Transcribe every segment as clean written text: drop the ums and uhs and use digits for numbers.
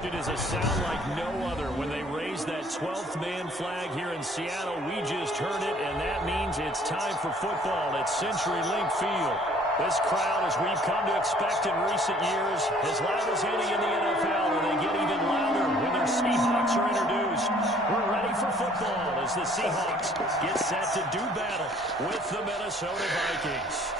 It is a sound like no other when they raise that 12th man flag here in Seattle. We just heard it, and that means it's time for football at CenturyLink Field. This crowd, as we've come to expect in recent years, as loud as any in the NFL, and they get even louder when their Seahawks are introduced. We're ready for football as the Seahawks get set to do battle with the Minnesota Vikings.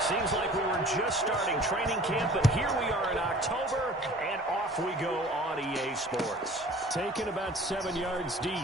Seems like we were just starting training camp, but here we are in October, and off we go on EA Sports. Taken about 7 yards deep. And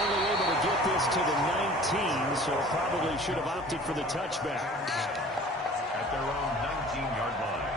only able to get this to the 19, so probably should have opted for the touchback. At their own 19-yard line.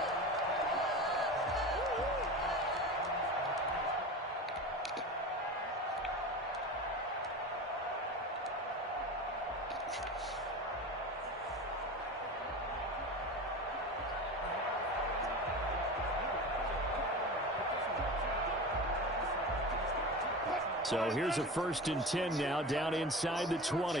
So here's a 1st and 10 now, down inside the 20.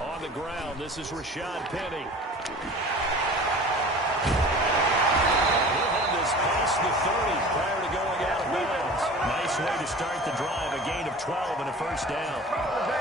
On the ground, this is Rashad Penny. He'll have this past the 30 prior to going out of bounds. Nice way to start the drive, a gain of 12 and a 1st down.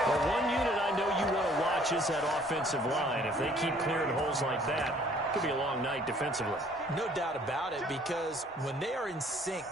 Well, one unit I know you want to watch is that offensive line. If they keep clearing holes like that, it could be a long night defensively. No doubt about it, because when they are in sync,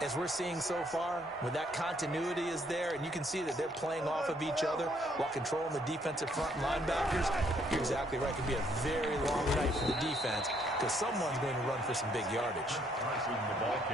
as we're seeing so far, when that continuity is there and you can see that they're playing off of each other while controlling the defensive front linebackers, you're exactly right. It can be a very long night for the defense because someone's going to run for some big yardage.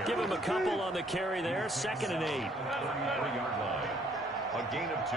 Give him a couple on the carry there. 2nd and 8. 34-yard line. A gain of 2.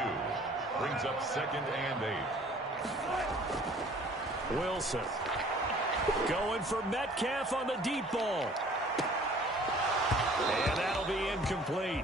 Brings up 2nd and 8. Wilson. Going for Metcalf on the deep ball. And that'll be incomplete.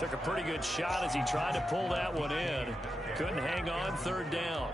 Took a pretty good shot as he tried to pull that one in. Couldn't hang on, 3rd down.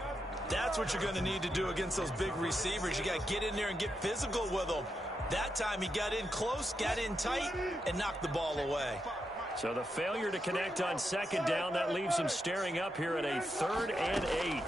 That's what you're going to need to do against those big receivers. You got to get in there and get physical with them. That time he got in close, got in tight, and knocked the ball away. So the failure to connect on 2nd down, that leaves him staring up here at a 3rd and 8.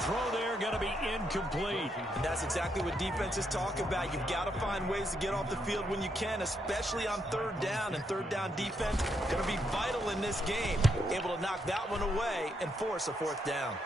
Throw there going to be incomplete. And that's exactly what defenses talk about. You've got to find ways to get off the field when you can, especially on 3rd down. And 3rd down defense going to be vital in this game. Able to knock that one away and force a 4th down.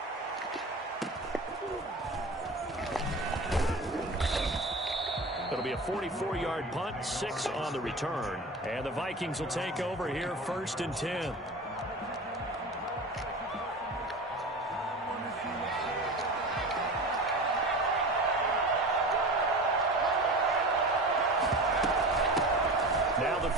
It'll be a 44-yard punt, 6 on the return. And the Vikings will take over here, 1st and 10.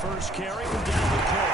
First carry from Dalvin Cook.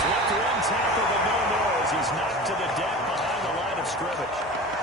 Slipped one tackle, but no more as he's knocked to the deck behind the line of scrimmage.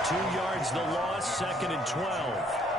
2 yards the loss, 2nd and 12.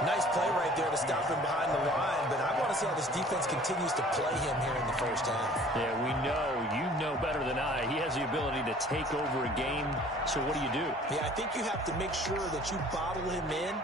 Nice play right there to stop him behind the line, but I want to see how this defense continues to play him here in the 1st half. Yeah, we know. You know better than I. He has the ability to take over a game, so what do you do? Yeah, I think you have to make sure that you bottle him in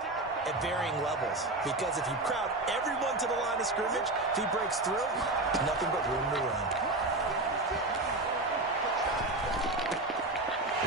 at varying levels, because if you crowd everyone to the line of scrimmage, if he breaks through, nothing but room to run.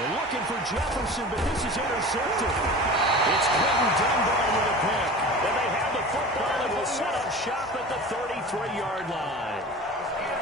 They're looking for Jefferson, but this is intercepted. It's Quentin Dunbar with a pick. And they have the football and will set up shop at the 33-yard line.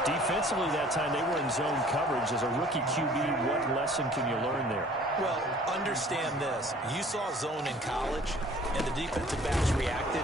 Defensively that time, they were in zone coverage. As a rookie QB, what lesson can you learn there? Well, understand this. You saw zone in college, and the defensive backs reacted.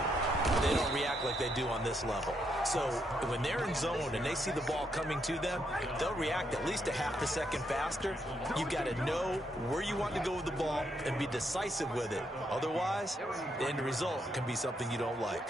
They don't react like they do on this level. So when they're in zone and they see the ball coming to them, they'll react at least a half a second faster. You've got to know where you want to go with the ball and be decisive with it. Otherwise, the end result can be something you don't like.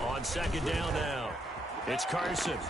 On 2nd down now, it's Carson. And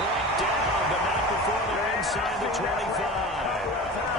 brought down, but not before they're inside the 25.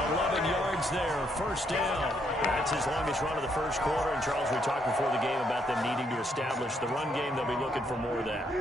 A 11 yards there, first down. That's his longest run of the first quarter. And, Charles, we talked before the game about them needing to establish the run game. They'll be looking for more of that.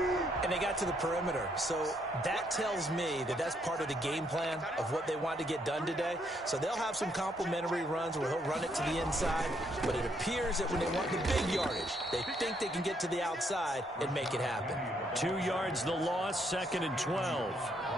And they got to the perimeter. So that tells me that that's part of the game plan of what they want to get done today. So they'll have some complementary runs where he'll run it to the inside. But it appears that when they want the big yardage, they think they can get to the outside and make it happen. 2 yards the loss, 2nd and 12.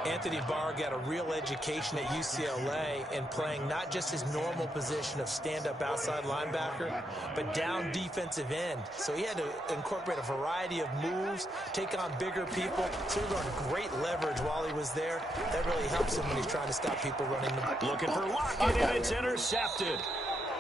Anthony Barr got a real education at UCLA in playing not just his normal position of stand-up outside linebacker, but down defensive end. So he had to incorporate a variety of moves, take on bigger people. So he learned great leverage while he was there. That really helps him when he's trying to stop people running the ball. Looking for Lockett, and it's intercepted.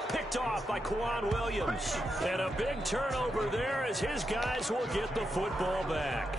Picked off by Quan Williams. And a big turnover there as his guys will get the football back.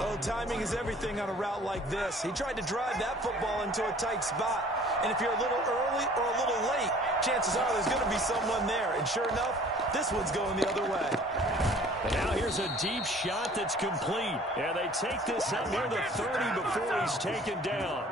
Oh, timing is everything on a route like this. He tried to drive that football into a tight spot. And if you're a little early or a little late, chances are there's going to be someone there. And sure enough, this one's going the other way. And now here's a deep shot that's complete. And they take this up near the 30 before he's taken down.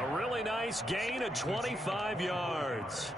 A really nice gain of 25 yards.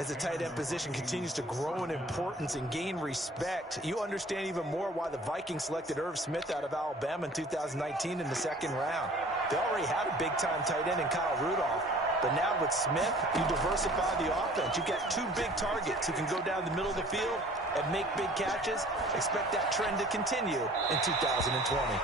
As the tight end position continues to grow in importance and gain respect, you understand even more why the Vikings selected Irv Smith out of Alabama in 2019 in the 2nd round. They already had a big-time tight end in Kyle Rudolph. But now with Smith, you diversify the offense. You've got 2 big targets who can go down the middle of the field and make big catches. Expect that trend to continue in 2020.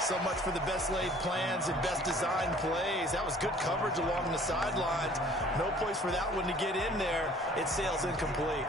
So much for the best laid plans and best designed plays. That was good coverage along the sidelines. No place for that one to get in there. It sails incomplete.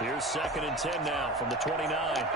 Here's 2nd and 10 now from the 29.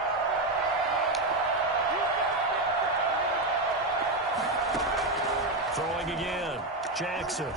Throwing again. Jackson.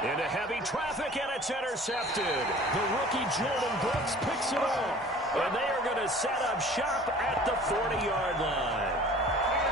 Into heavy traffic, and it's intercepted. The rookie Jordan Brooks picks it off. And they are going to set up shop at the 40-yard line.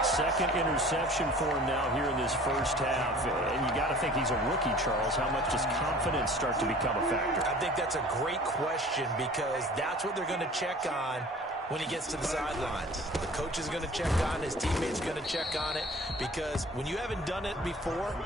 2nd interception for him now here in this first half. And you got to think he's a rookie, Charles. How much does confidence start to become a factor? I think that's a great question because that's what they're going to check on when he gets to the sidelines. The coach is going to check on it. His teammates are going to check on it because when you haven't done it before,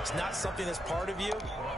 it's not something that's part of you.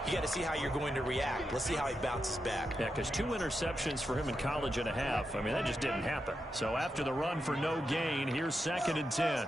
You got to see how you're going to react. Let's see how he bounces back. Yeah, because 2 interceptions for him in college and a half. I mean, that just didn't happen. So after the run for no gain, here's 2nd and 10.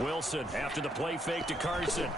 Wilson after the play fake to Carson.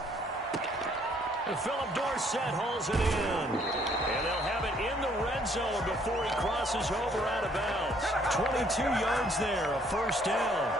And Philip Dorsett hauls it in. And they'll have it in the red zone before he crosses over out of bounds. 22 yards there, a first down.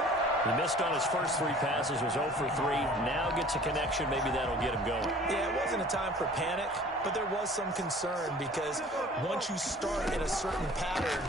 He missed on his first 3 passes, was 0 for 3. Now gets a connection. Maybe that'll get him going. Yeah, it wasn't a time for panic, but there was some concern because once you start in a certain pattern,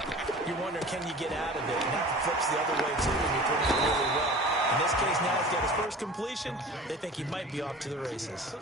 you wonder, can you get out of it? And that flips the other way, too, when you're doing it really well. In this case, now he's got his first completion. They think he might be off to the races.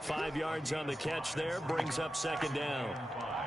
5 yards on the catch there, brings up 2nd down.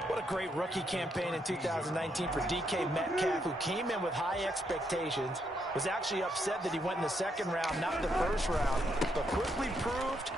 What a great rookie campaign in 2019 for DK Metcalf, who came in with high expectations, was actually upset that he went in the 2nd round, not the 1st round, but quickly proved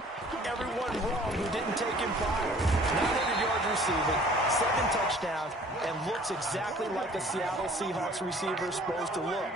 everyone wrong who didn't take him prior. 900 yards receiving, 7 touchdowns, and looks exactly like a Seattle Seahawks receiver is supposed to look.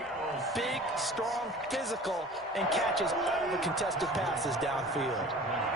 Big, strong, physical, and catches all the contested passes downfield.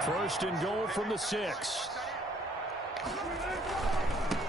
1st and goal from the 6.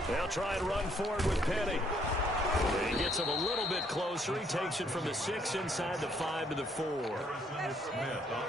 They'll try and run forward with Penny. He gets him a little bit closer. He takes it from the 6 inside the 5 to the 4.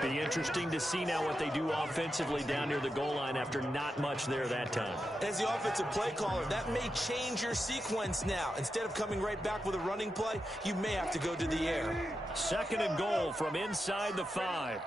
Be interesting to see now what they do offensively down near the goal line after not much there that time. As the offensive play caller, that may change your sequence now. Instead of coming right back with a running play, you may have to go to the air. 2nd and goal from inside the 5.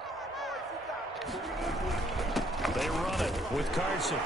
They run it with Carson.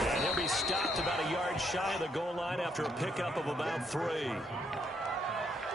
And he'll be stopped about a yard shy of the goal line after a pickup of about 3.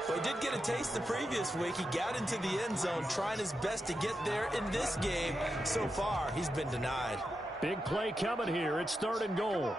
Well, he did get a taste the previous week. He got into the end zone trying his best to get there in this game. So far, he's been denied. Big play coming here. It's 3rd and goal.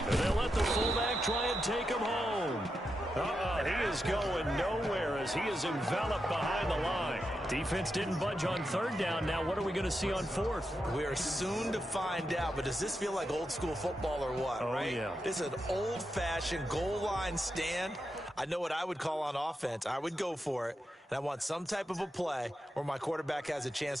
And they'll let the fullback try and take him home. He is going nowhere as he is enveloped behind the line. Defense didn't budge on third down. Now what are we going to see on fourth? We are soon to find out, but does this feel like old school football or what, right? Yeah. This is an old-fashioned goal line stand. I know what I would call on offense. I would go for it, and I want some type of a play where my quarterback has a chance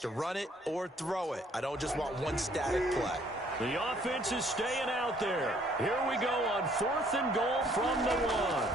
to run it or throw it. I don't just want one static play. The offense is staying out there. Here we go on 4th and goal from the 1.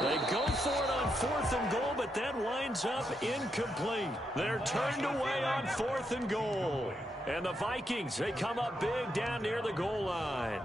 They go for it on 4th and goal, but that winds up incomplete. They're turned away on 4th and goal. And the Vikings, they come up big down near the goal line.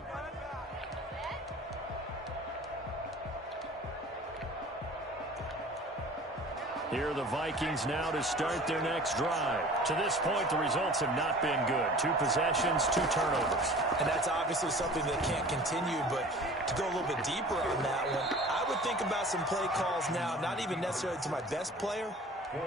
Here are the Vikings now to start their next drive. To this point, the results have not been good. 2 possessions, 2 turnovers. And that's obviously something that can't continue, but to go a little bit deeper on that one, I would think about some play calls now, not even necessarily to my best player,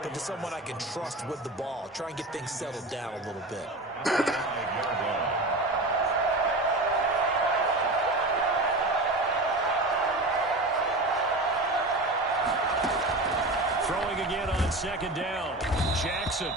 but to someone I can trust with the ball. Try and get things settled down a little bit. Throwing again on 2nd down. Jackson.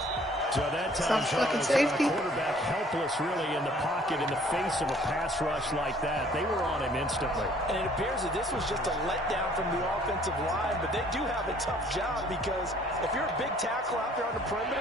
So that time, quarterback helpless really in the pocket in the face of a pass rush like that. They were on him instantly. And it appears that this was just a letdown from the offensive line, but they do have a tough job because if you're a big tackle out there on the perimeter,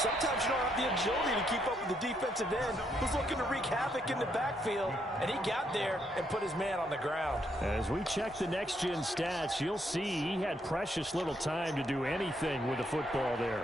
sometimes you don't have the agility to keep up with the defensive end who's looking to wreak havoc in the backfield, and he got there and put his man on the ground. As we check the next-gen stats, you'll see he had precious little time to do anything with the football there.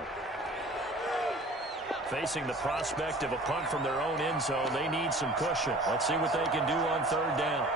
Facing the prospect of a punt from their own end zone, they need some cushion. Let's see what they can do on 3rd down.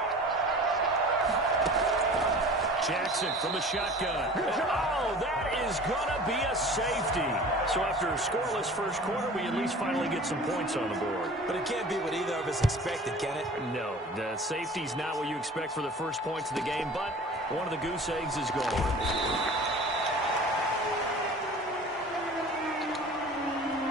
Jackson from the shotgun. Oh, that is going to be a safety. So after a scoreless first quarter, we at least finally get some points on the board. But it can't be what either of us expected, can it? No, the safety's not what you expect for the first points of the game, but one of the goose eggs is gone.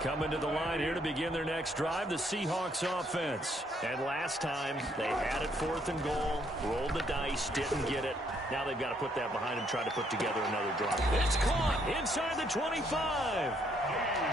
Coming to the line here to begin their next drive, the Seahawks offense. And last time, they had it 4th and goal, rolled the dice, didn't get it. Now they've got to put that behind them, try to put together another drive. It's caught inside the 25.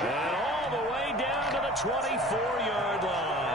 And all the way down to the 24-yard line.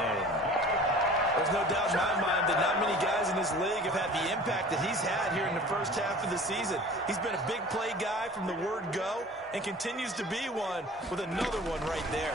There's no doubt in my mind that not many guys in this league have had the impact that he's had here in the first half of the season. He's been a big play guy from the word go and continues to be one with another one right there.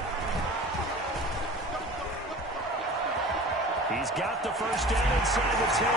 He's got the first down inside the 10.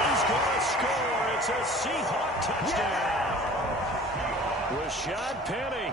He's going to score. It's a Seahawk touchdown. Rashad Penny,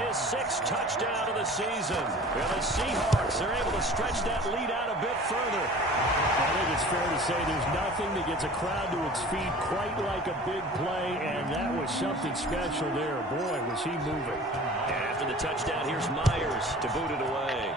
his 6th touchdown of the season. And the Seahawks are able to stretch that lead out a bit further. I think it's fair to say there's nothing that gets a crowd to its feet quite like a big play, and that was something special there. Boy, was he moving. And after the touchdown, here's Myers to boot it away.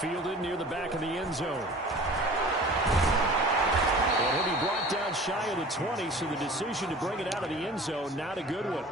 Fielded near the back of the end zone. And he'll be brought down shy of the 20, so the decision to bring it out of the end zone, not a good one.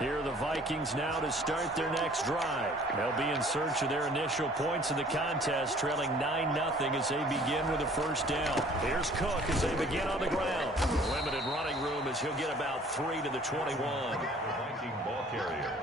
Here are the Vikings now to start their next drive. They'll be in search of their initial points in the contest, trailing 9-0 as they begin with a first down. Here's Cook as they begin on the ground. Limited running room as he'll get about 3 to the 21.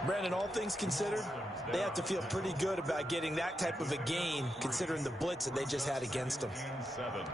Brandon, all things considered, they have to feel pretty good about getting that type of a gain, considering the blitz that they just had against them. 7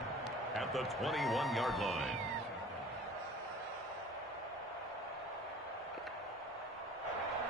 at the 21-yard line.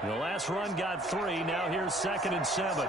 The last run got 3. Now here's 2nd and 7.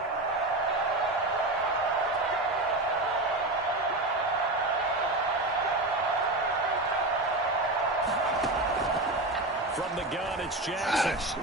From the gun, it's Jackson.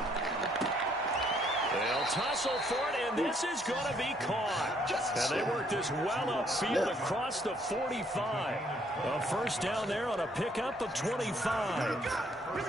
They'll tussle for it, and this is going to be caught. And they work this well upfield across the 45. A first down there on a pickup of 25. Here we go. Let's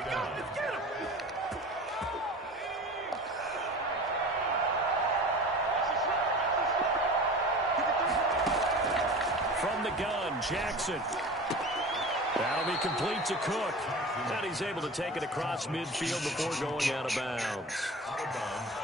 get him. from the gun. Jackson. That'll be complete to Cook. And he's able to take it across midfield before going out of bounds.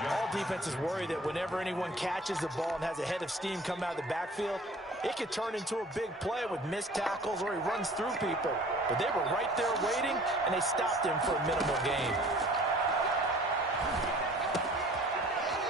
All defenses worry that whenever anyone catches the ball and has a head of steam come out of the backfield, it could turn into a big play with missed tackles or he runs through people. But they were right there waiting, and they stopped him for a minimal gain.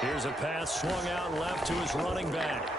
Here's a pass swung out left to his running back.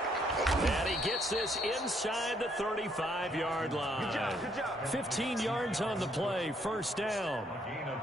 And he gets this inside the 35-yard line. Good job. 15 yards on the play, first down.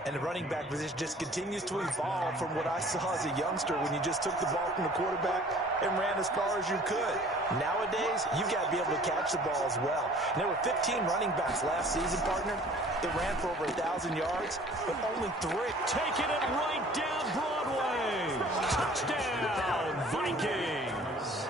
And the running back position just continues to evolve from what I saw as a youngster when you just took the ball from the quarterback and ran as far as you could. Nowadays, you've got to be able to catch the ball as well. And there were 15 running backs last season, partner, that ran for over 1,000 yards, but only 3. Taking it right down Broadway. Touchdown, Vikings.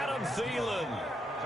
Adam Thielen,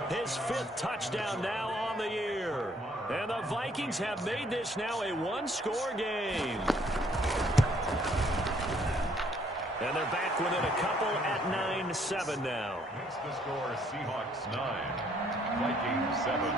his 5th touchdown now on the year. And the Vikings have made this now a one-score game. And they're back within a couple at 9-7 now. Makes the score Seahawks 9, Vikings 7.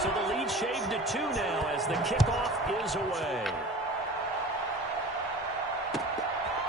So the lead shaved to 2 now as the kickoff is away.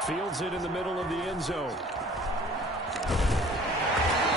Fields it in the middle of the end zone.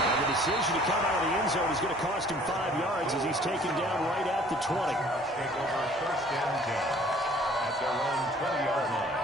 And the decision to come out of the end zone is going to cost him 5 yards as he's taken down right at the 20. Take over first and 10 at their own 20-yard line.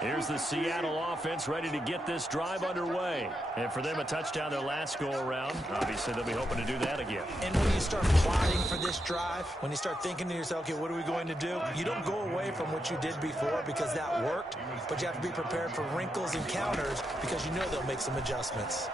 Here's the Seattle offense ready to get this drive underway. And for them, a touchdown their last go-around. Obviously, they'll be hoping to do that again. And when you start plotting for this drive, when you start thinking to yourself, okay, what are we going to do? You don't go away from what you did before because that worked, but you have to be prepared for wrinkles and counters because you know they'll make some adjustments.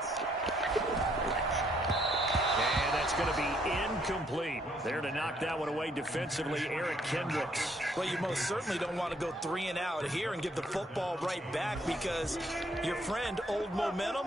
And that's going to be incomplete. There to knock that one away defensively, Eric Kendricks. Well, you most certainly don't want to go 3 and out here and give the football right back because your friend, Old Momentum,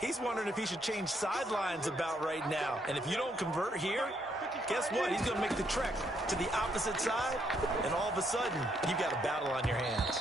he's wondering if he should change sidelines about right now. And if you don't convert here, guess what? He's going to make the trek to the opposite side, and all of a sudden, you've got a battle on your hands.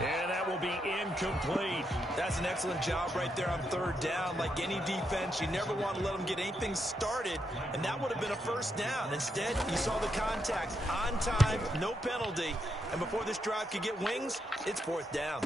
And that will be incomplete. That's an excellent job right there on 3rd down. Like any defense, you never want to let them get anything started, and that would have been a first down. Instead, you saw the contact on time, no penalty, and before this drive could get wings, it's 4th down.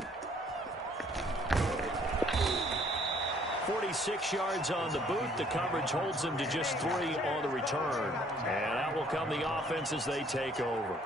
46 yards on the boot. The coverage holds him to just 3 on the return. And out will come the offense as they take over.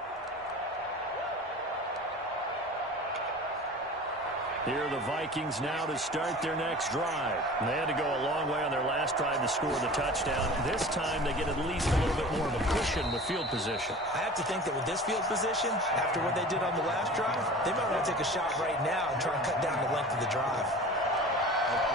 Here are the Vikings now to start their next drive. They had to go a long way on their last drive to score the touchdown. This time they get at least a little bit more of a cushion with field position. I have to think that with this field position, after what they did on the last drive, they might want to take a shot right now and try and cut down the length of the drive.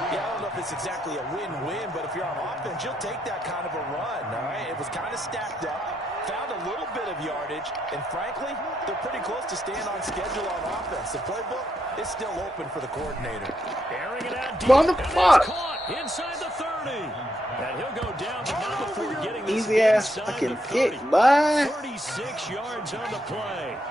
Yeah, I don't know if it's exactly a win-win, but if you're on offense, you'll take that kind of a run, all right? It was kind of stacked up, found a little bit of yardage, and frankly, they're pretty close to staying on schedule on offense. The playbook is still open for the coordinator. Airing it out deep, Motherfucker. Caught inside the 30. And he'll go down, but not before getting this Easy ass inside fucking the 30. pick, bye. 36 yards on the play.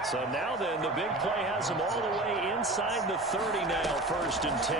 So now then, the big play has him all the way inside the 30 now, 1st and 10.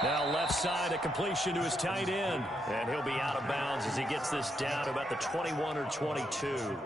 Now left side, a completion to his tight end. And he'll be out of bounds as he gets this down to about the 21 or 22.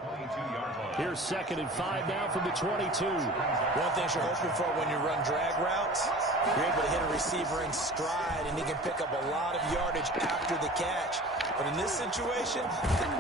Here's 2nd and 5 now from the 22. One thing you're hoping for when you run drag routes, you're able to hit a receiver in stride, and he can pick up a lot of yardage after the catch. But in this situation,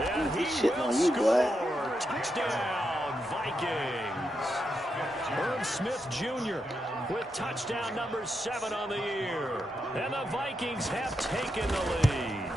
and he shitting will on you, score. boy. Touchdown, Vikings. Herb Smith Jr. with touchdown number 7 on the year. And the Vikings have taken the lead.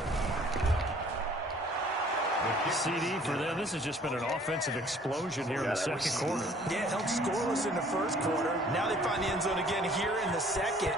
CD for them. This has just been an offensive explosion here in the 2nd quarter. Yeah, held scoreless in the 1st quarter. Now they find the end zone again here in the 2nd.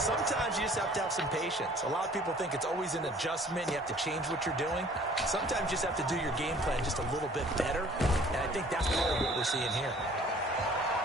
Sometimes you just have to have some patience. A lot of people think it's always an adjustment. You have to change what you're doing. Sometimes you just have to do your game plan just a little bit better. And I think that's part of what we're seeing here.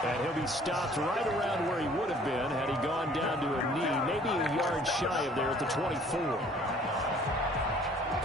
And he'll be stopped right around where he would have been had he gone down to a knee, maybe a yard shy of there at the 24.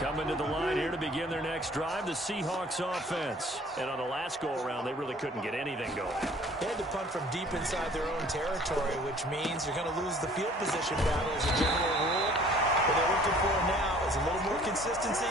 Coming to the line here to begin their next drive, the Seahawks offense. And on the last go-around, they really couldn't get anything going. They had to punt from deep inside their own territory, which means you're going to lose the field position battle as a general rule. What they're looking for now is a little more consistency,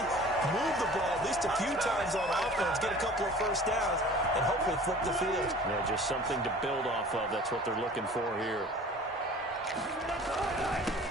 move the ball at least a few times on offense, get a couple of first downs, and hopefully flip the field. Yeah, just something to build off of. That's what they're looking for here.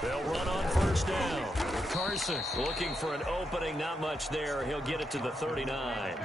They'll run on first down. Carson looking for an opening. Not much there. He'll get it to the 39.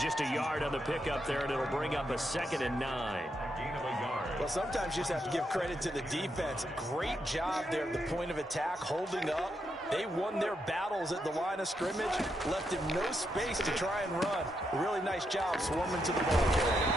Just a yard on the pickup there, and it'll bring up a 2nd and 9. Well, sometimes you just have to give credit to the defense. Great job there at the point of attack, holding up. They won their battles at the line of scrimmage, left him no space to try and run. Really nice job swarming to the ball carrier.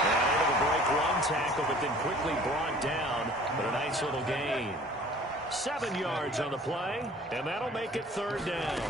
Able to break one tackle, but then quickly brought down. But a nice little gain. 7 yards on the play, and that'll make it 3rd down.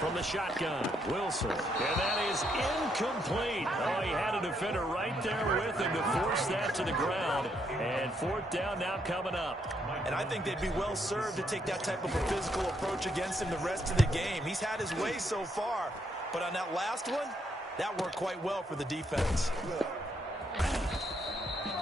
From the shotgun, Wilson. And that is incomplete. Oh, he had a defender right there with him to force that to the ground. And 4th down now coming up. And I think they'd be well served to take that type of a physical approach against him the rest of the game. He's had his way so far. But on that last one, that worked quite well for the defense.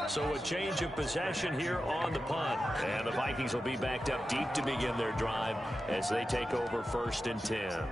So a change of possession here on the punt. And the Vikings will be backed up deep to begin their drive as they take over 1st and 10.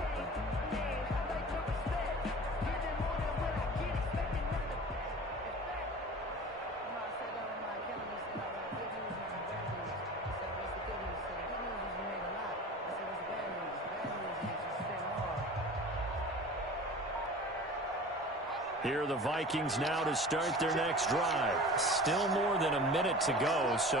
Here are the Vikings now to start their next drive. Still more than a minute to go, so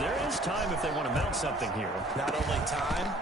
there is time if they want to mount something here. Not only time,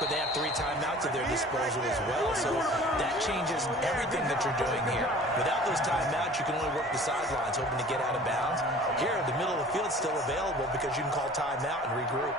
but they have 3 timeouts at their disposal as well, so that changes everything that you're doing here. Without those timeouts, you can only work the sidelines, hoping to get out of bounds. Here, the middle of the field is still available because you can call timeout and regroup.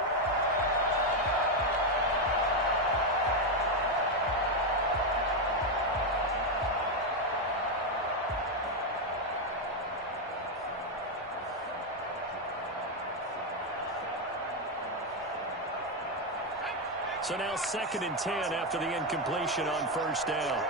So now 2nd and 10 after the incompletion on 1st down.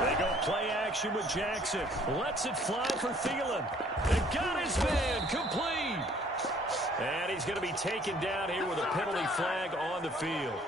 They go play action with Jackson. Lets it fly for Thielen. They got his man complete. And he's going to be taken down here with a penalty flag on the field.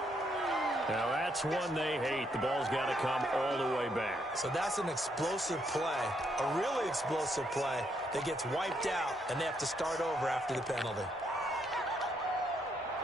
Now that's one they hate. The ball's got to come all the way back. So that's an explosive play, a really explosive play that gets wiped out, and they have to start over after the penalty.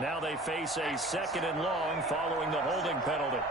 Now they face a 2nd and long following the holding penalty.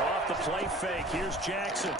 Off the play fake. Here's Jackson.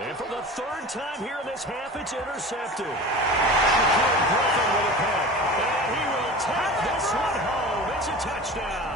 And for the 3rd time here in this half, it's intercepted. Griffin with a pick. And he will take this one home. It's a touchdown.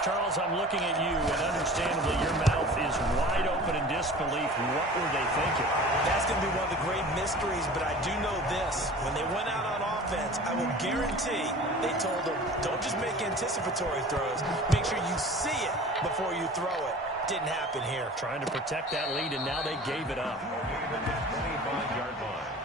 Charles, I'm looking at you, and understandably your mouth is wide open in disbelief. What were they thinking? That's going to be one of the great mysteries, but I do know this. When they went out on offense, I will guarantee they told them, don't just make anticipatory throws. Make sure you see it before you throw it. Didn't happen here. Trying to protect that lead, and now they gave it up. 25-yard line.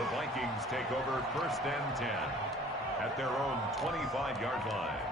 The Vikings take over 1st and 10 at their own 25-yard line.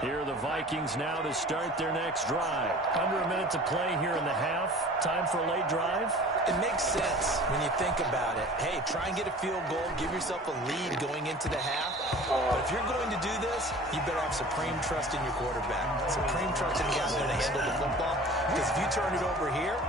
Here are the Vikings now to start their next drive. Under a minute to play here in the half. Time for a late drive. It makes sense when you think about it. Hey, try and get a field goal. Give yourself a lead going into the half. But if you're going to do this, you better have supreme trust in your quarterback. Supreme trust in the guys that handle the football. Because if you turn it over here,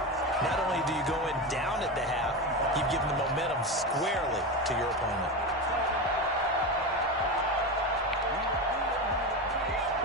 not only do you go in down at the half, you've given the momentum squarely to your opponent.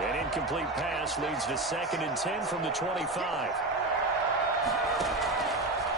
An incomplete pass leads to 2nd and 10 from the 25.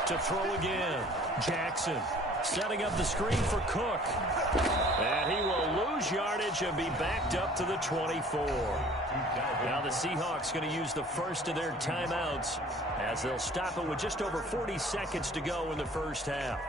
To throw again, Jackson. Setting up the screen for Cook. And he will lose yardage and be backed up to the 24. Now the Seahawks going to use the first of their timeouts as they'll stop it with just over 40 seconds to go in the first half.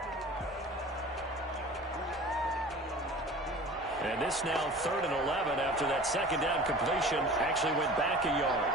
And this now 3rd and 11 after that second down completion actually went back a yard.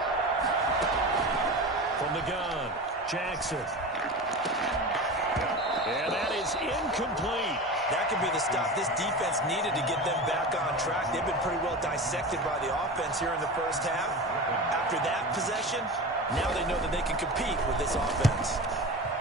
From the gun, Jackson. And that is incomplete. That could be the stop this defense needed to get them back on track. They've been pretty well dissected by the offense here in the first half. After that possession, now they know that they can compete with this offense.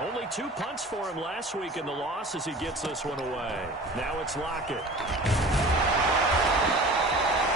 Only 2 punts for him last week in the loss as he gets this one away. Now it's Lockett.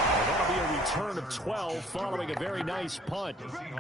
And that'll be a return of 12 following a very nice punt.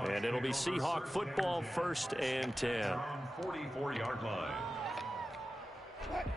And it'll be Seahawk football, 1st and 10. 44-yard line.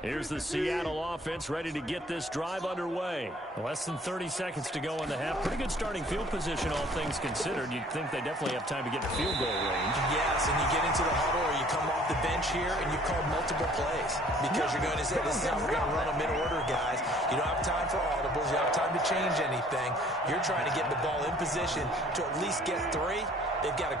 Here's the Seattle offense ready to get this drive underway. Less than 30 seconds to go in the half. Pretty good starting field position, all things considered. You'd think they definitely have time to get in field goal range. Yes, and you get into the huddle or you come off the bench here and you call multiple plays because you're going to say, this is how we're going to run them in order, guys. You don't have time for audibles. You don't have time to change anything. You're trying to get the ball in position to at least get 3. They've got a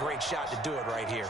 great shot to do it right here.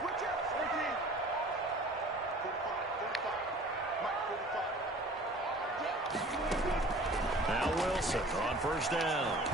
Now Wilson on 1st down.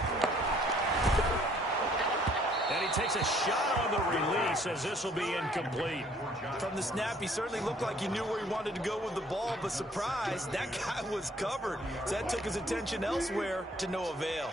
And he takes a shot on the release as this will be incomplete. From the snap, he certainly looked like he knew where he wanted to go with the ball, but surprise, that guy was covered. So that took his attention elsewhere to no avail.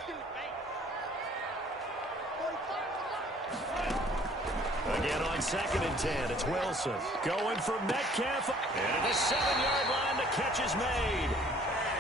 Again on 2nd and 10, it's Wilson. Going for Metcalf. And at the 7-yard line, the catch is made.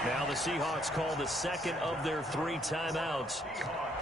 Now the Seahawks call the 2nd of their 3 timeouts,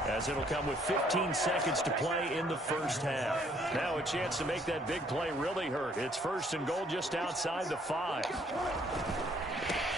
as it'll come with 15 seconds to play in the first half. Now a chance to make that big play really hurt. It's 1st and goal just outside the 5.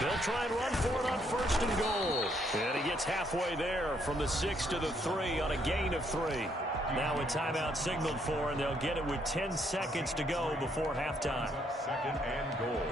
They'll try and run for it on 1st and goal. And he gets halfway there from the 6 to the 3 on a gain of 3. Now a timeout signaled for, and they'll get it with 10 seconds to go before halftime. 2nd and goal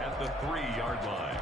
at the 3-yard line.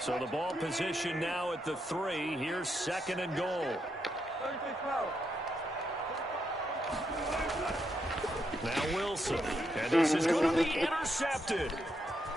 So the ball position now at the 3. Here's 2nd and goal. Now Wilson. And this is going to be intercepted.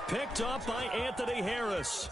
Picked up by Anthony Harris.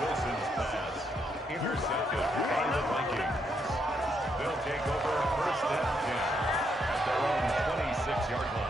Wilson's pass intercepted by the Vikings. They'll take over 1st and 10 at their own 26-yard line.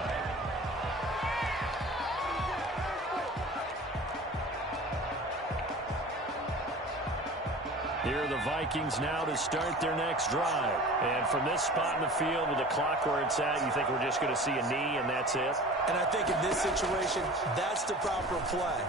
Here are the Vikings now to start their next drive. And from this spot in the field with the clock where it's at, you think we're just going to see a knee and that's it? And I think in this situation, that's the proper play.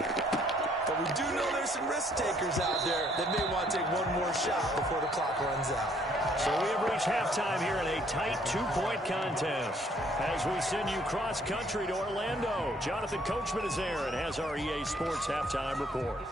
But we do know there's some risk takers out there that may want to take one more shot before the clock runs out. So we have reached halftime here in a tight 2-point contest. As we send you cross-country to Orlando, Jonathan Coachman is there and has our EA Sports halftime report.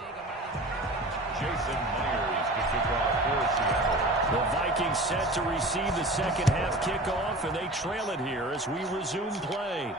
Jason Myers to kick off for Seattle. The Vikings set to receive the second half kickoff, and they trail it here as we resume play.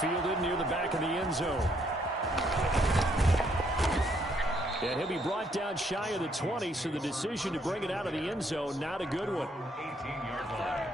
Fielded near the back of the end zone. And he'll be brought down shy of the 20, so the decision to bring it out of the end zone, not a good one. 18-yard line.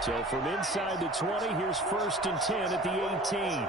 So from inside the 20, here's 1st and 10 at the 18.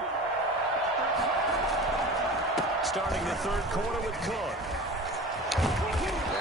Starting the 3rd quarter with Cook.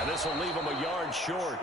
And this will leave him a yard short.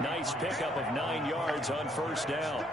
Nice pickup of 9 yards on 1st down.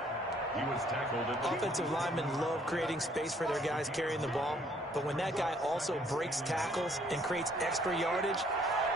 He was tackled at Offensive linemen love creating space for their guys carrying the ball, but when that guy also breaks tackles and creates extra yardage,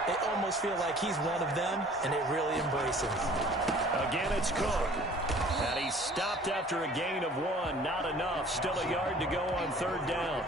they almost feel like he's one of them, and they really embrace him. Again, it's Cook. And he's stopped after a gain of 1. Not enough. Still a yard to go on 3rd down.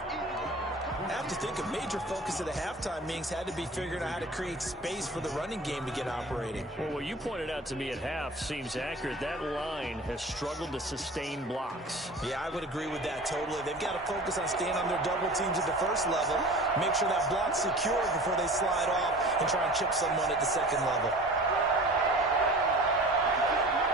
I have to think a major focus at the halftime means had to be figuring out how to create space for the running game to get operating. Well, what you pointed out to me at half seems accurate. That line has struggled to sustain blocks. Yeah, I would agree with that totally. They've got to focus on staying on their double teams at the first level, make sure that block's secure before they slide off and try and chip someone at the second level.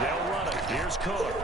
They'll run it. Here's Cook.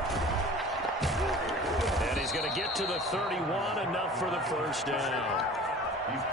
And he's going to get to the 31, enough for the first down.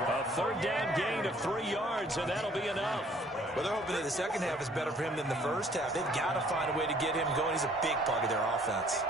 A third down gain of 3 yards, and that'll be enough. Well, they're hoping that the second half is better for him than the first half. They've got to find a way to get him going. He's a big part of their offense.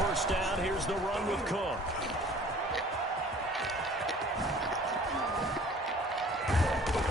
First down, here's the run with Cook.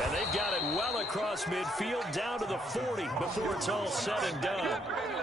And they've got it well across midfield, down to the 40 before it's all said and done.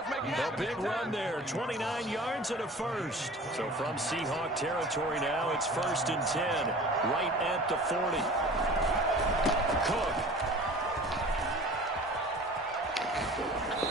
A big run there, 29 yards and a first. So from Seahawk territory now, it's 1st and 10, right at the 40. Cook.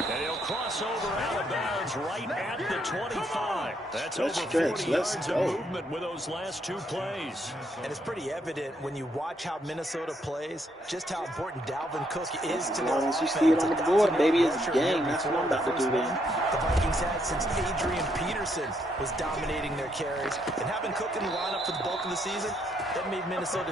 And he'll cross over out of bounds right at the 25. That's over 40 yards of movement with those last 2 plays. And it's pretty evident when you watch how Minnesota plays, just how important Dalvin Cook is to their offense. Once you see it on the board, baby, it's a game. That's what I'm about to do, man. The Vikings had since Adrian Peterson was dominating their carries. And having Cook in the lineup for the bulk of the season, that made Minnesota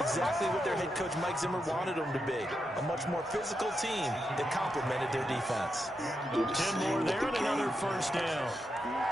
exactly what their head coach Mike Zimmer wanted them to be. A much more physical team that complemented their defense. 10 more there and another first down.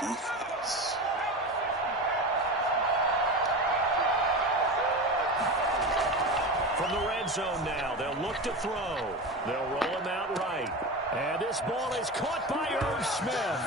Defense. From the red zone now, they'll look to throw. They'll roll him out right. And this ball is caught by Irv Smith.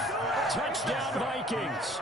Touchdown Vikings.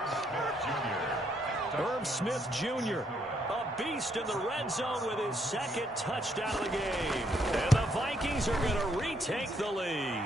Irv Smith Jr., a beast in the red zone with his 2nd touchdown of the game. And the Vikings are going to retake the lead.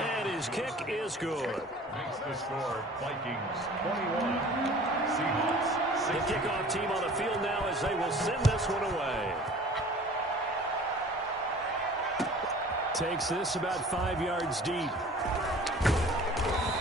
And his kick is good. Makes the score Vikings 21, Seahawks 6. The kickoff team on the field now as they will send this one away. Takes this about 5 yards deep.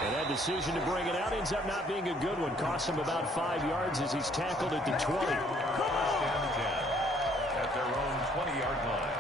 And that decision to bring it out ends up not being a good one. Costs him about 5 yards as he's tackled at the 20. First and 10 at their own 20-yard line.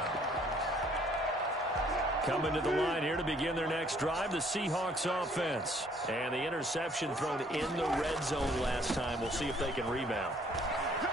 Coming to the line here to begin their next drive, the Seahawks offense. And the interception thrown in the red zone last time. We'll see if they can rebound.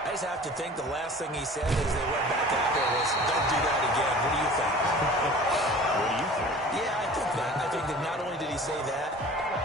I just have to think the last thing he said as they went back out there was, don't do that again. What do you think? What do you think? Yeah, I think that. I think that not only did he say that,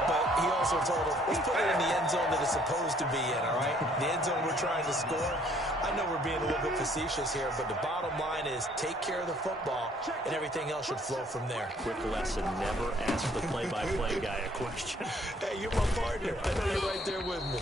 but he also told him, let's put it in the end zone that it's supposed to be in, all right? The end zone we're trying to score. I know we're being a little bit facetious here, but the bottom line is take care of the football, and everything else should flow from there. Quick lesson, never ask the play-by-play guy a question. Hey, you're my partner. I know you're right there with me.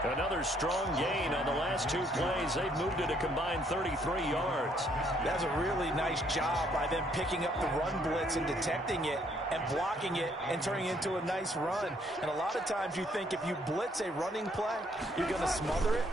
Another strong gain on the last 2 plays. They've moved it a combined 33 yards. That's a really nice job by them picking up the run blitz and detecting it and blocking it and turning it into a nice run. And a lot of times you think if you blitz a running play, you're going to smother it.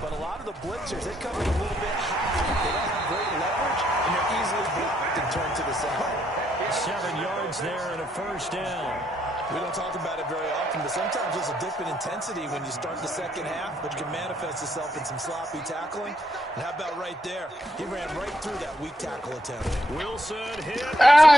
But a lot of the blitzers, they come in a little bit high. They don't have great leverage, and they're easily blocked and turned to the side. 7 yards there and a first down. We don't talk about it very often, but sometimes there's a dip in intensity when you start the second half, which can manifest itself in some sloppy tackling. And how about right there? He ran right through that weak tackle attempt. Wilson hit.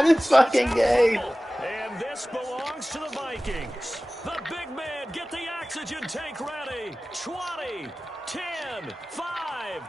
This fucking game. And this belongs to the Vikings. The big man, get the oxygen tank ready. 20, 10, 5.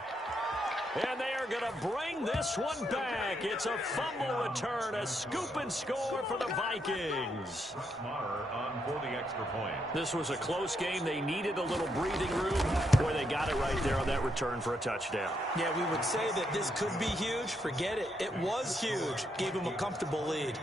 And they are going to bring this one back. It's a fumble return, a scoop and score for the Vikings. Smarter on for the extra point. This was a close game. They needed a little breathing room. Boy, they got it right there on that return for a touchdown. Yeah, we would say that this could be huge. Forget it. It was huge. Gave him a comfortable lead.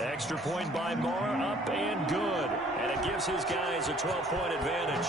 Extra point by Mara, up and good. And it gives his guys a 12-point advantage.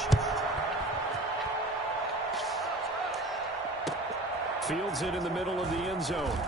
Fields it in the middle of the end zone.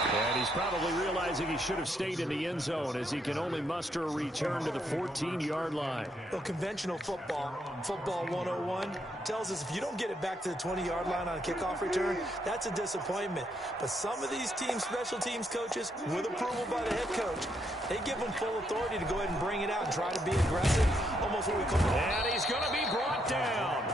And he's probably realizing he should have stayed in the end zone as he can only muster a return to the 14-yard line. Well, conventional football 101, tells us if you don't get it back to the 20-yard line on a kickoff return, that's a disappointment. But some of these teams, special teams coaches, with approval by the head coach, they give them full authority to go ahead and bring it out and try to be aggressive, almost what we call. And he's going to be brought down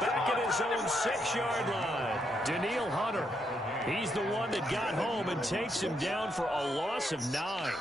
back at his own 6-yard line. Daniil Hunter. He's the one that got home and takes him down for a loss of 9.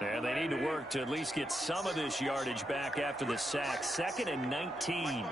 And they need to work to at least get some of this yardage back after the sack. 2nd and 19.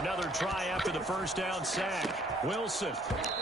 Another try after the first down sack. Wilson.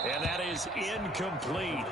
And that is incomplete.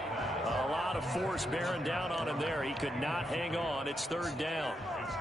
A lot of force bearing down on him there. He could not hang on. It's 3rd down.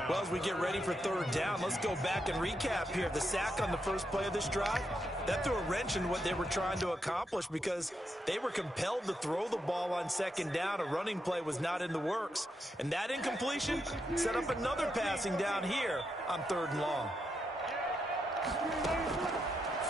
Well, as we get ready for 3rd down, let's go back and recap here. The sack on the first play of this drive, that threw a wrench in what they were trying to accomplish because they were compelled to throw the ball on 2nd down. A running play was not in the works. And that incompletion set up another passing down here on 3rd and long.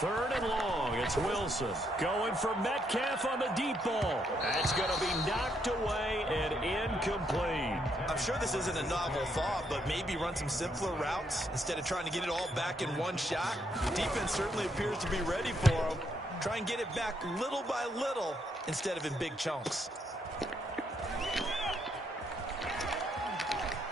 3rd and long. It's Wilson going for Metcalf on the deep ball. That's going to be knocked away and incomplete. I'm sure this isn't a novel thought, but maybe run some simpler routes instead of trying to get it all back in one shot. Defense certainly appears to be ready for him. Try and get it back little by little instead of in big chunks.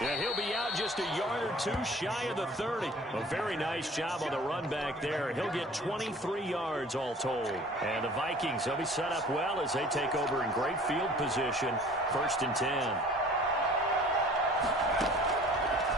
And he'll be out just a yard or 2 shy of the 30. A very nice job on the run back there. He'll get 23 yards all told. And the Vikings, they'll be set up well as they take over in great field position. 1st and 10.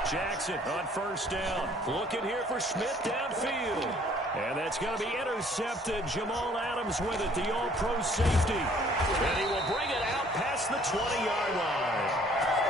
Jackson on 1st down. Looking here for Smith downfield. And that's going to be intercepted. Jamal Adams with it, the all-pro safety. And he will bring it out past the 20-yard line.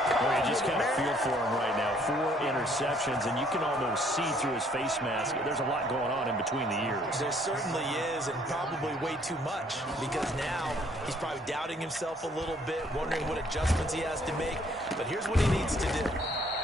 Well, you just kind of feel for him right now. 4 interceptions, and you can almost see through his face mask. There's a lot going on in between the ears. There certainly is, and probably way too much, because now he's probably doubting himself a little bit, wondering what adjustments he has to make. But here's what he needs to do.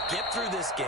Get through this game.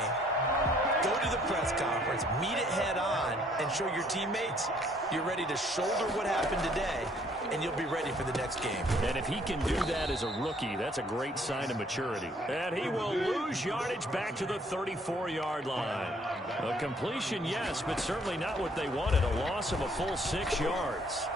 Go to the press conference, meet it head on, and show your teammates you're ready to shoulder what happened today, and you'll be ready for the next game. And if he can do that as a rookie, that's a great sign of maturity. And he will lose yardage back to the 34-yard line. A completion, yes, but certainly not what they wanted. A loss of a full 6 yards.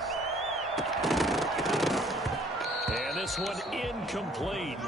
And this one incomplete.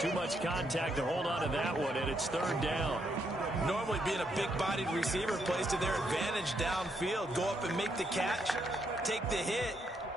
Too much contact to hold on to that one, and it's 3rd down. Normally being a big-bodied receiver plays to their advantage downfield. Go up and make the catch, take the hit,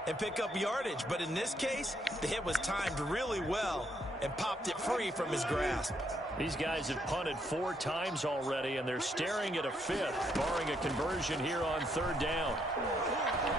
and pick up yardage. But in this case, the hit was timed really well and popped it free from his grasp. These guys have punted 4 times already, and they're staring at a 5th, barring a conversion here on 3rd down.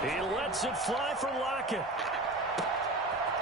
He lets it fly for Lockett.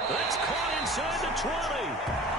That's caught inside the 20.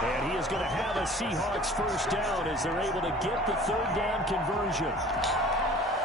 And he is going to have a Seahawks 1st down as they're able to get the 3rd down conversion.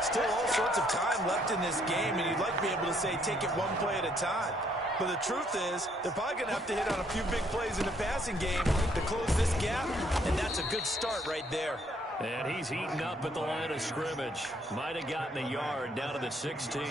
Still all sorts of time left in this game, and you'd like to be able to say take it one play at a time. But the truth is, they're probably going to have to hit on a few big plays in the passing game to close this gap, and that's a good start right there. And he's heating up at the line of scrimmage. Might have gotten a yard down to the 16.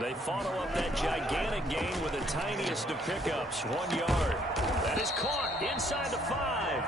They follow up that gigantic gain with the tiniest of pickups, 1 yard. That is caught inside the 5.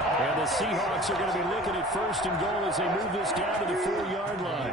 And the Seahawks are going to be looking at 1st and goal as they move this down to the 4-yard line.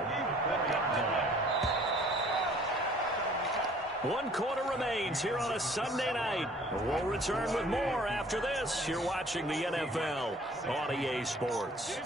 1 quarter remains here on a Sunday night. We'll return with more after this. You're watching the NFL on EA Sports.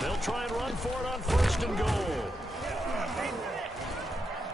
They'll try and run for it on 1st and goal.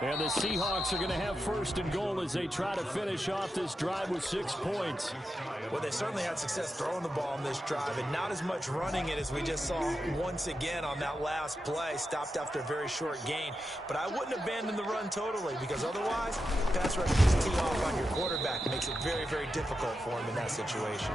And the Seahawks are going to have first and goal as they try to finish off this drive with 6 points. Well, they certainly had success throwing the ball on this drive, and not as much running it as we just saw once again on that last play. Stopped after a very short gain. But I wouldn't abandon the run totally, because otherwise, pass rushers tee off on your quarterback. It makes it very, very difficult for him in that situation.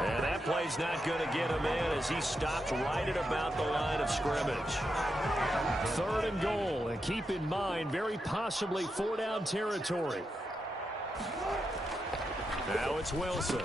And that play's not going to get him in as he stopped right at about the line of scrimmage. 3rd and goal, and keep in mind, very possibly 4-down territory. Now it's Wilson.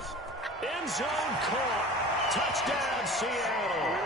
End zone caught. Touchdown, Seattle.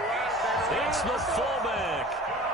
It's the fullback.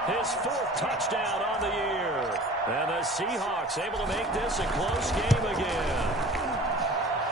His 4th touchdown on the year. And the Seahawks able to make this a close game again.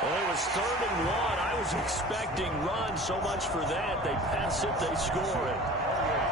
Well, it was 3rd and 1. I was expecting run so much for that. They pass it, they score it.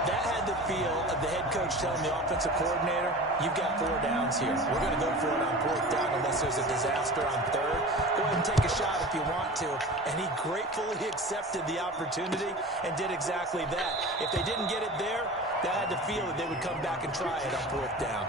That had the feel of the head coach telling the offensive coordinator, you've got 4 downs here. We're going to go for it on 4th down unless there's a disaster on 3rd. Go ahead and take a shot if you want to. And he gratefully accepted the opportunity and did exactly that. If they didn't get it there, they had the feel that they would come back and try it on 4th down.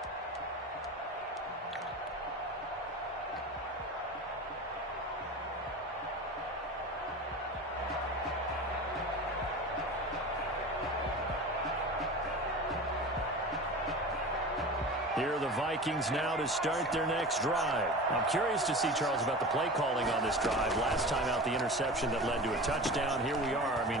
Here are the Vikings now to start their next drive. I'm curious to see, Charles, about the play calling on this drive. Last time out, the interception that led to a touchdown. Here we are. I mean,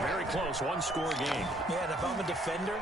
very close, 1-score game. Yeah, and if I'm a defender,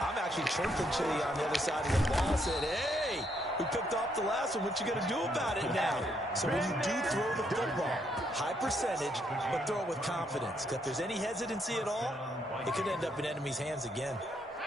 I'm actually chirping to you on the other side of the ball. Said, hey, we picked off the last one. What you going to do about it now? So when you do throw the football, high percentage, but throw it with confidence. Because if there's any hesitancy at all, it could end up in enemy's hands again.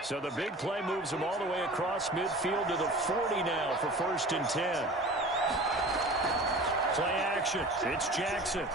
So the big play moves him all the way across midfield to the 40 now for 1st and 10. Play action. It's Jackson.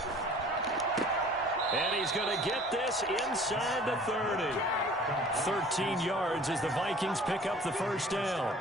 And he's going to get this inside the 30. 13 yards as the Vikings pick up the 1st down.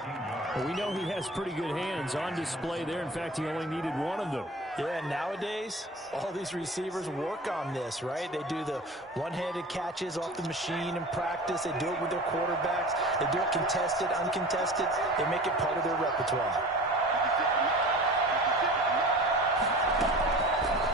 Well, we know he has pretty good hands on display there. In fact, he only needed 1 of them. Yeah, nowadays, all these receivers work on this, right? They do the one-handed catches off the machine in practice. They do it with their quarterbacks. They do it contested, uncontested. They make it part of their repertoire.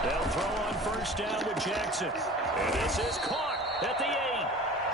They'll throw on 1st down with Jackson. And this is caught at the 8.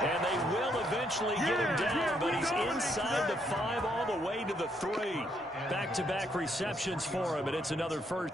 And they will eventually get him down, but he's inside the 5 all the way to the 3. Back-to-back receptions for him, and it's another 1st.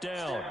Down.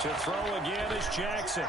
To throw again is Jackson.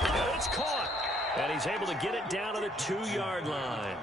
And it's caught. And he's able to get it down to the 2-yard line.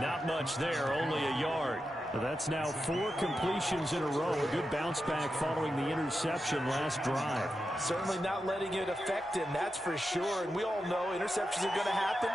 Not much there, only a yard. That's now 4 completions in a row. A good bounce back following the interception last drive. Certainly not letting it affect him, that's for sure. And we all know interceptions are going to happen.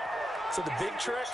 So the big trick,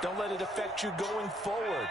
don't let it affect you going forward.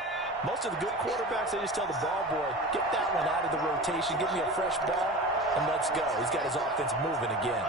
Most of the good quarterbacks, they just tell the ball boy, get that one out of the rotation, give me a fresh ball, and let's go. He's got his offense moving again.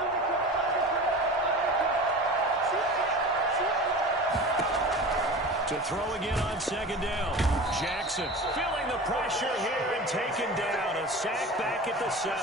To throw again on 2nd down. Jackson feeling the pressure here and taken down. A sack back at the 7.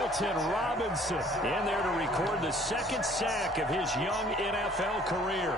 Alton Robinson in there to record the 2nd sack of his young NFL career.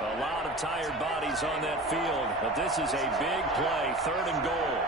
A lot of tired bodies on that field, but this is a big play, 3rd and goal.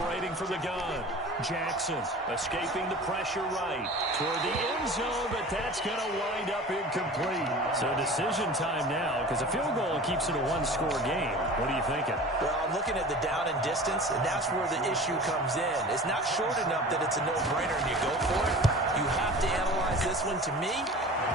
separating from the gun. Jackson escaping the pressure right toward the end zone, but that's going to wind up incomplete. So decision time now, because a field goal keeps it a one-score game. What are you thinking? Well, I'm looking at the down and distance, and that's where the issue comes in. It's not short enough that it's a no-brainer and you go for it. You have to analyze this one. To me,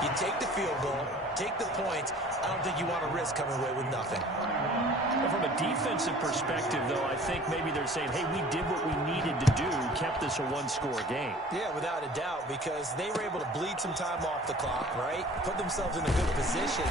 you take the field goal, take the points. I don't think you want to risk coming away with nothing. Well, from a defensive perspective, though, I think maybe they're saying, hey, we did what we needed to do, kept this a one-score game. Yeah, without a doubt, because they were able to bleed some time off the clock, right? Put themselves in a good position,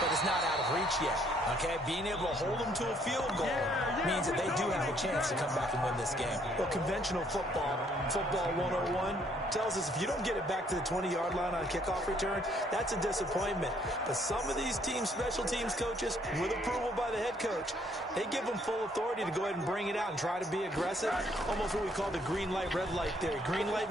but it's not out of reach yet, okay? Being able to hold them to a field goal means that they do have a chance to come back and win this game. Well, conventional football 101, tells us if you don't get it back to the 20-yard line on kickoff return, that's a disappointment. But some of these special teams coaches, with approval by the head coach, they give them full authority to go ahead and bring it out and try to be aggressive. Almost what we call the green light, red light theory. Green light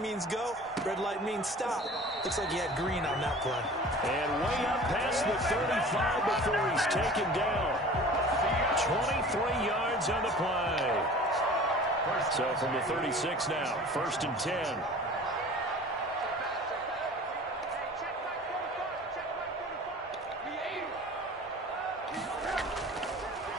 means go, red light means stop. Looks like he had green on that play. And way up past the 35 before he's taken down. 23 yards on the play. So from the 36 now, 1st and 10.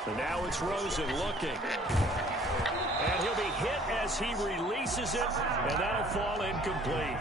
And now it's Rosen looking. And he'll be hit as he releases it, and that'll fall incomplete.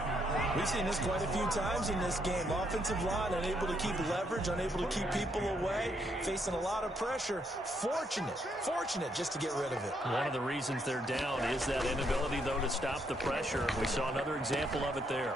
We've seen this quite a few times in this game. Offensive line unable to keep leverage, unable to keep people away, facing a lot of pressure. Fortunate just to get rid of it. One of the reasons they're down is that inability, though, to stop the pressure. We saw another example of it there.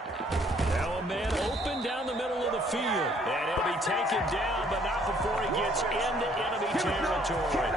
Now a man open down the middle of the field. And he'll be taken down, but not before he gets into enemy territory.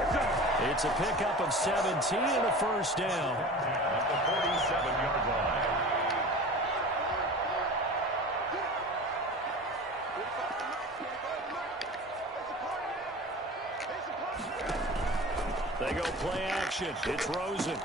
It's a pickup of 17 and a first down. At the 47-yard line. They go play action. It's Rosen.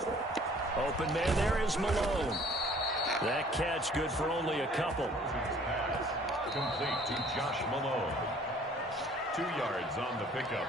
Open man there is Malone. That catch good for only a couple. Complete to Josh Malone. 2 yards on the pickup.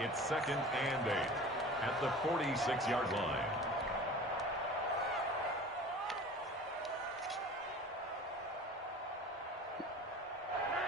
It's 2nd and 8 at the 46-yard line.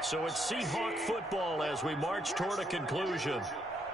So it's Seahawk football as we march toward a conclusion.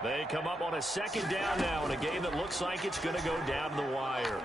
They come up on a 2nd down now in a game that looks like it's going to go down to the wire.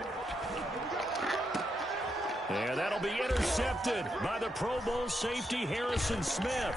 And that'll be intercepted by the Pro Bowl safety Harrison Smith.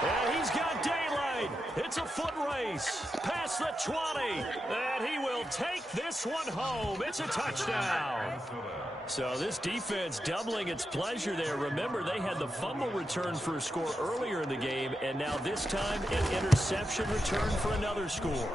And he's got daylight. It's a foot race past the 20. And he will take this one home. It's a touchdown. So this defense doubling its pleasure there. Remember, they had the fumble return for a score earlier in the game, and now this time an interception return for another score.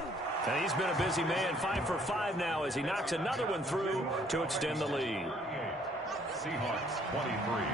And he's been a busy man, 5 for 5 now as he knocks another one through to extend the lead. Seahawks 23.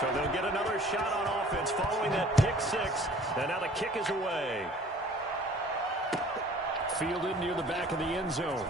So they'll get another shot on offense following that pick 6, and now the kick is away. Fielded near the back of the end zone.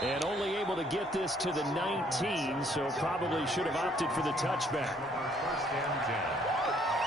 And only able to get this to the 19, so probably should have opted for the touchback. 1st and 10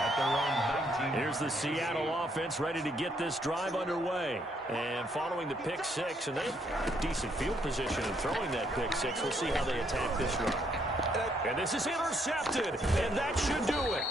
at their own 19. Here's the Seattle offense ready to get this drive underway. And following the pick 6, and they have decent field position in throwing that pick 6. We'll see how they attack this run. And this is intercepted, and that should do it.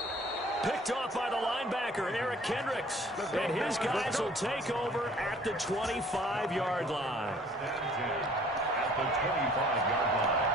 Picked off by the linebacker, Eric Kendricks. And his guys will take over at the 25-yard line. At the 25-yard line.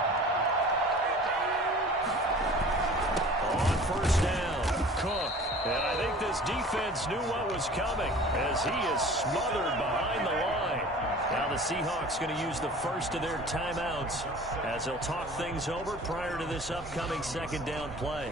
On 1st down, Cook. And I think this defense knew what was coming as he is smothered behind the line. Now the Seahawks going to use the first of their timeouts as they'll talk things over prior to this upcoming 2nd down play.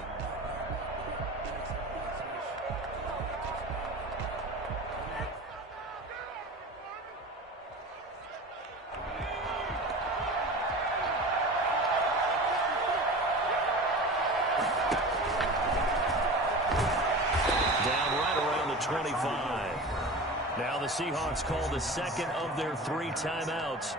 Now the Seahawks call the 2nd of their 3 timeouts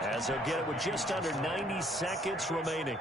as they'll get it with just under 90 seconds remaining.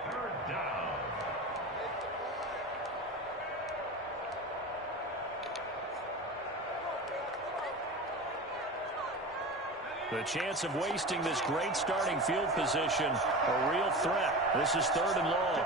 The chance of wasting this great starting field position, a real threat. This is 3rd and long.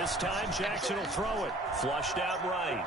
This time Jackson will throw it. Flushed out right.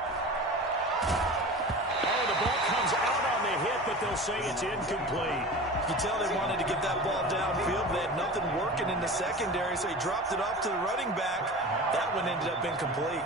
Oh, the ball comes out on the hit, but they'll say it's incomplete. You tell they wanted to get that ball downfield, but they had nothing working in the secondary, so he dropped it off to the running back. That one ended up incomplete.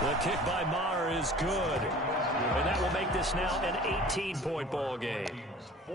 The kick by Maher is good. And that will make this now an 18-point ball game.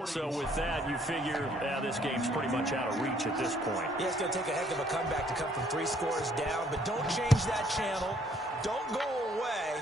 So with that, you figure this game's pretty much out of reach at this point. Yeah, it's going to take a heck of a comeback to come from 3 scores down, but don't change that channel. Don't go away.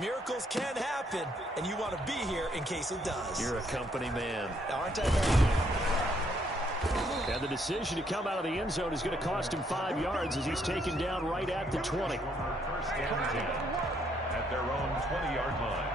Miracles can happen, and you want to be here in case it does. You're a company man. Aren't I, man? And the decision to come out of the end zone is going to cost him 5 yards as he's taken down right at the 20. First and 10 at their own 20-yard line.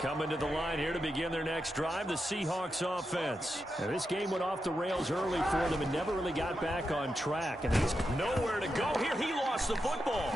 Coming to the line here to begin their next drive, the Seahawks offense. Now, this game went off the rails early for them and never really got back on track. And he's nowhere to go here. He lost the football.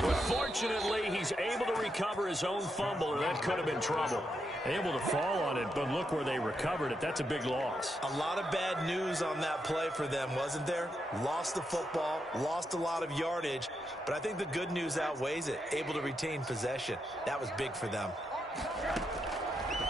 But fortunately, he's able to recover his own fumble, or that could have been trouble. Able to fall on it, but look where they recovered it. That's a big loss. A lot of bad news on that play for them, wasn't there? Lost the football, lost a lot of yardage, but I think the good news outweighs it. Able to retain possession. That was big for them.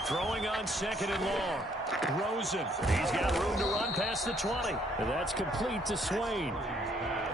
Throwing on 2nd and long. Rosen. He's got room to run past the 20. And that's complete to Swain.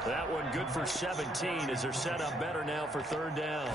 That one good for 17 as they're set up better now for 3rd down.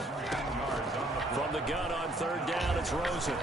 From the gun on 3rd down, it's Rosen.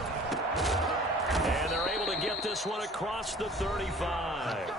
And they're able to get this one across the 35.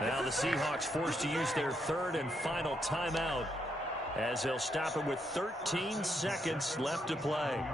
Now the Seahawks forced to use their 3rd and final timeout as they'll stop it with 13 seconds left to play.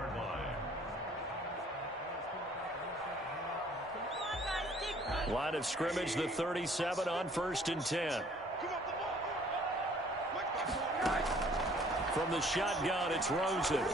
Line of scrimmage, the 37 on 1st and 10. From the shotgun, it's Rosen.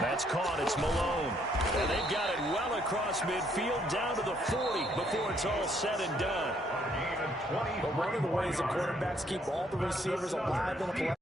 That's caught. It's Malone. And they've got it well across midfield down to the 40 before it's all said and done. But one of the ways that quarterbacks keep all the receivers alive in a play